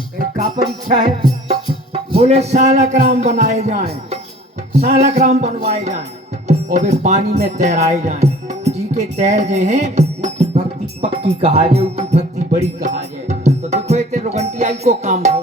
का परीक्षा है? बोले सालग्राम बनाए जाएं, सालग्राम बनवाए जाएं और वे पानी में तैराए जाएं। जी के तैर गए हैं उनकी भक्ति पक्की कहा जाए, उनकी भक्ति बड़ी कहा जाए। तो देखो एक रोगंटियाई को काम हो।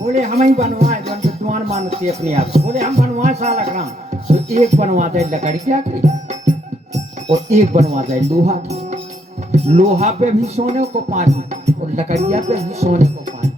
बोले हम ही बनवाए, जो विद्वान मानते अपने आप को। बोले हम बनवाए सालग्राम, तो एक बनवा दे लकड़िया की और एक बनवा दे लोहा की। लोहा पे भी सोने को पानी और लकड़िया पे भी सोने को पानी।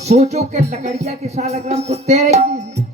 सोचो कि लकड़िया के सालग्राम तो तैरे ही नहीं,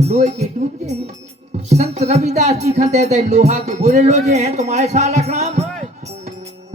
लोहे के डूब गए हैं। संत रविदास जी खा दे लोहा के। बोले लो जे हैं तुम्हारे सालग्राम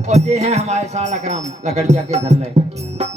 और जे हैं हमारे सालग्राम लकड़िया के धर ले।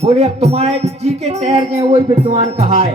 बोले अब तुम्हारे जी के तैर गए, वही विद्वान कहा है,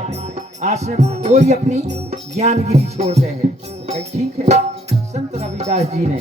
आज से वही अपनी ज्ञानगिरी छोड़ते हैं। ठीक है, संत रविदास जी ने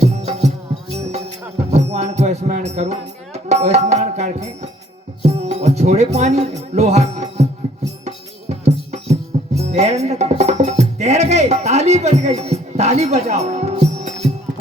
भगवान को स्मरण करो और स्मरण करके और छोड़े पानी लोहा के, तैर गए। ताली बज गई, ताली बजाओ,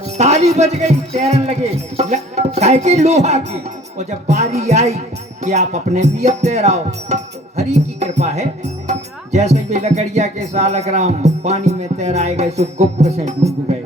ताली बज गई, तैरने लगे कह के लोहा की। और जब बारी आई कि आप अपने भी अब तैराओ, हरि की कृपा है, जैसे भी लकड़िया के सालग्राम पानी में तैराए गए सो गुप्त से डूब गए।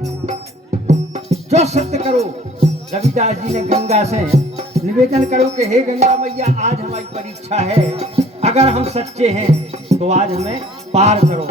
जो सत्य करो, रविदास जी ने गंगा से निवेदन करो कि हे गंगा मैया, आज हमारी परीक्षा है, अगर हम सच्चे हैं तो आज हमें पार करो।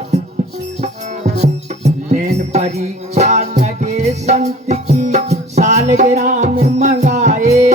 लेन परीक्षा लगे संत की सालग्राम मंगाए,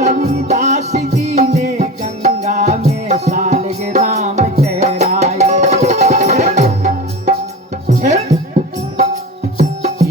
रविदास जी ने गंगा में सालग्राम तैराए।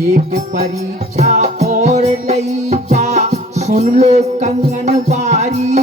एक परीक्षा और लई बा, सुन लो कंगन बारी।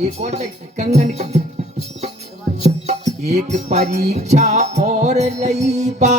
एक और लई कंगन की। एक परीक्षा और लई बा,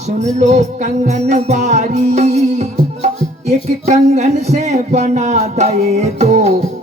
सुन लो कंगन बारी। एक कंगन से बना दे दो,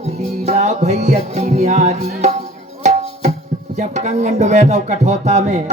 लीला भई अति न्यारी। जब कंगन डुबे दो कठौता में,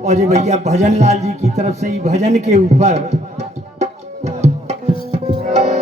और जी भैया भजन लाल जी की तरफ से ही भजन के ऊपर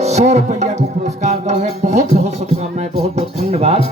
100 रुपया को पुरस्कार दो है। बहुत बहुत शुभकामनाएं, बहुत बहुत धन्यवाद।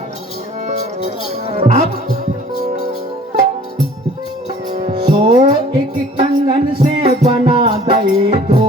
अब सो एक कंगन से बना दे दो,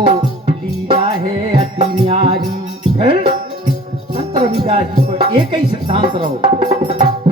लीला है अति न्यारी। फिर संत रविदास जी को एक ही सिद्धांत रहो।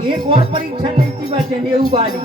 एक और परीक्षा नहीं थी बस जनेऊ बारी।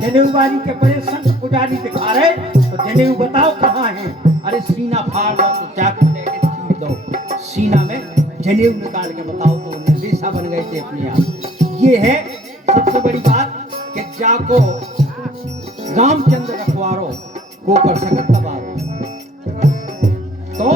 जनेऊ बारी के बड़े संत पुजारी दिखा रहे, तो जनेऊ बताओ कहाँ है? अरे सीना फाड़ दो तो चाकू लेके चीर दो। सीना में जनेऊ निकाल के बताओ तो निर्देशा बन गए थे अपने आप। ये है सबसे बड़ी बात कि जाको रामचंद्र रखवारो को कर सकत तबारो। तो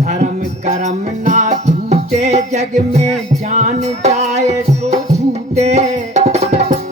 धर्म कर्म ना छूटे, जग में जान जाए सो छूटे।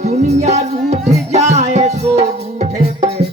दुनिया लूट जाए सो रूठे पे,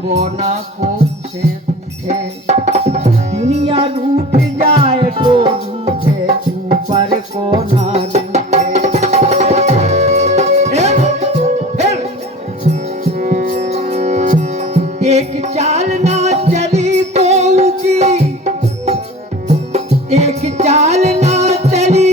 बोना को से रूठे। दुनिया लूट जाए सो रूठे, ऊपर को ना रूठे। एक चाल ना चली तो की, एक चाल ना चली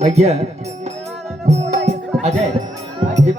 भैया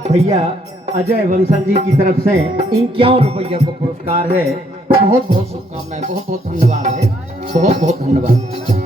भैया अजय बंसल जी की तरफ से 51 रुपया को पुरस्कार है। बहुत बहुत शुभकामनाएं, बहुत बहुत धन्यवाद है, बहुत बहुत धन्यवाद।